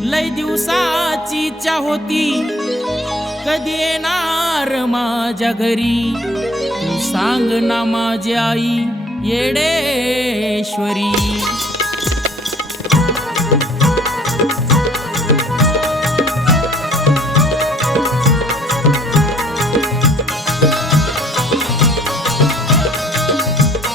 लय दिवसाची इच्छा होती कधी येणार माझ्या घरी तू सांग ना माझी आई येडेश्वरी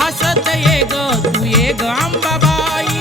हसत ये ग तू ये ग अंबाबाई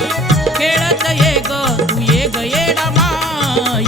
खेळत ये ग तू ये ग येडा माई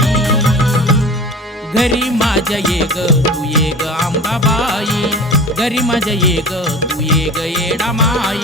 घरी माझ्या ये ग तू ये ग अंबाबाई घरी माझ्या ये ग तू ये ग येडा माई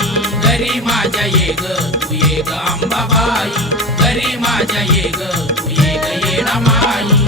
घरी माझ्या ये ग तू ये ग अंबाबाई घरी माझ्या ये ग तू ये ग येडा माई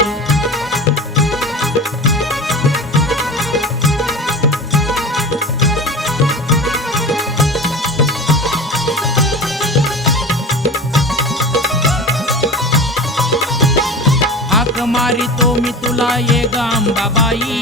मारितो मी तुला ये ग अंबाबाई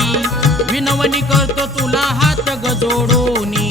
विनवणी करतो तुला हात ग जोडोनी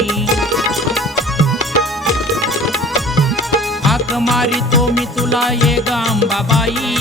हाक मारितो मी तुला ये ग अंबाबाई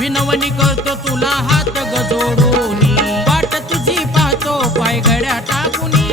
विनवणी करतो तुला हात ग जोडोनी वाट तुझी पाहतो पाय गड्या टाकुनी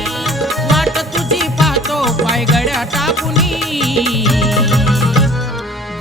वाट तुझी पाहतो पाय गड्या टाकुनी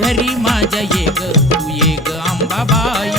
घरी माझ्या ये ग तू ये ग अंबाबाई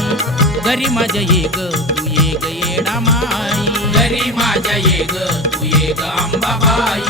घरी माझ्या ये ग तू ये ग येडा माई घरी माझ्या ये ग तू ये ग अंबाबाई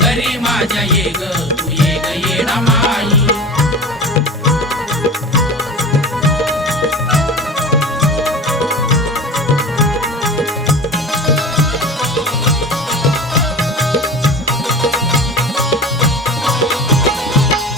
घरी माझ्या ये ग तू ये ग येडा माई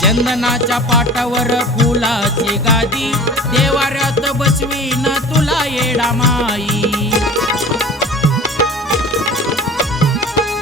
चंदनाच्या पाटावर फुलाची गादी देवाऱ्यात बसवीन तुला येडा माई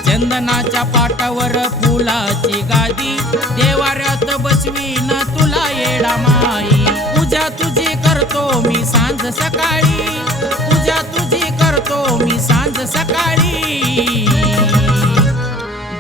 चंदनाच्या पाटावर फुलाची गादी देवाऱ्यात बसवीन तुला येडा माई पूजा तुझी करतो मी सांज सकाळी पूजा तुझी करतो मी सांज सकाळी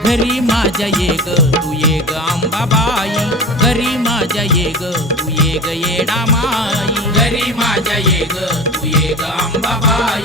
घरी माझ्या ये ग तू ये ग अंबाबाई घरी माझ्या ये ग तू ये ग येडा माई घरी माझ्या ये ग तू ये ग अंबाबाई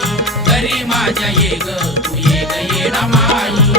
घरी माझ्या ये ग तू ये ग येडा माई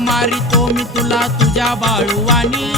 मारितो मी तुला तुझ्या बाळूवानी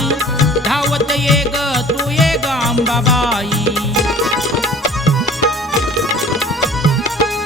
धावत ये ग तू ये ग अंबाबाई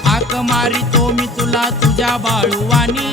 हाक मारितो मी तुला तुझ्या बाळूवानी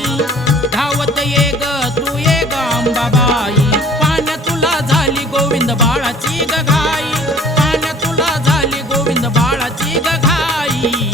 धावत ये ग तू ये ग अंबाबाई पाण्या तुला झाली गोविंद बाळाची ग घाई पाण्या तुला झाली गोविंद बाळाची ग घाई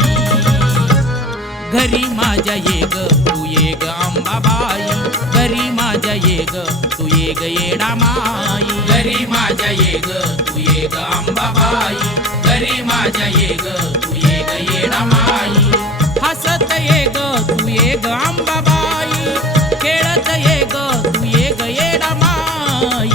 घरी माझ्या ये ग तू ये ग अंबाबाई घरी माझ्या ये ग तू ये ग येडा माई घरी माझ्या ये ग तू ये ग अंबाबाई घरी माझ्या ये ग तू ये ग येडा माई हसत ये ग तू ये ग अंबाबाई खेळत ये ग तू ये ग येडा माई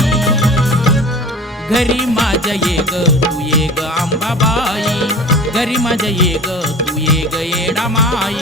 घरी माझ्या ये ग तू ये ग अंबाबाई घरी माझ्या ये ग तू ये ग येडा माई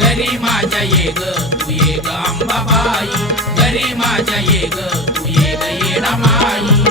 घरी माझ्या ये ग तू ये ग अंबाबाई घरी माझ्या ये ग तू ये ग येडा माई